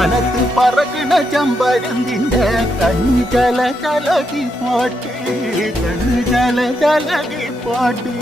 മാനത്ത് പറകണ ചമ്പരന്തിന്റെ കഞ്ചല ചലകി പാട്ട് കഞ്ചല ചലകി പാട്ട്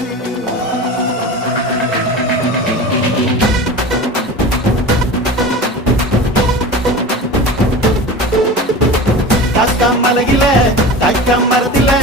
മലയിലെ തക്കം മരത്തിലെ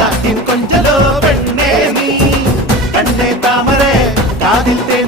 കാറ്റിൻ കൊഞ്ചലോ പെണ്ണേ നീ കണ്ണേ താമര കാതിൽ തേൻ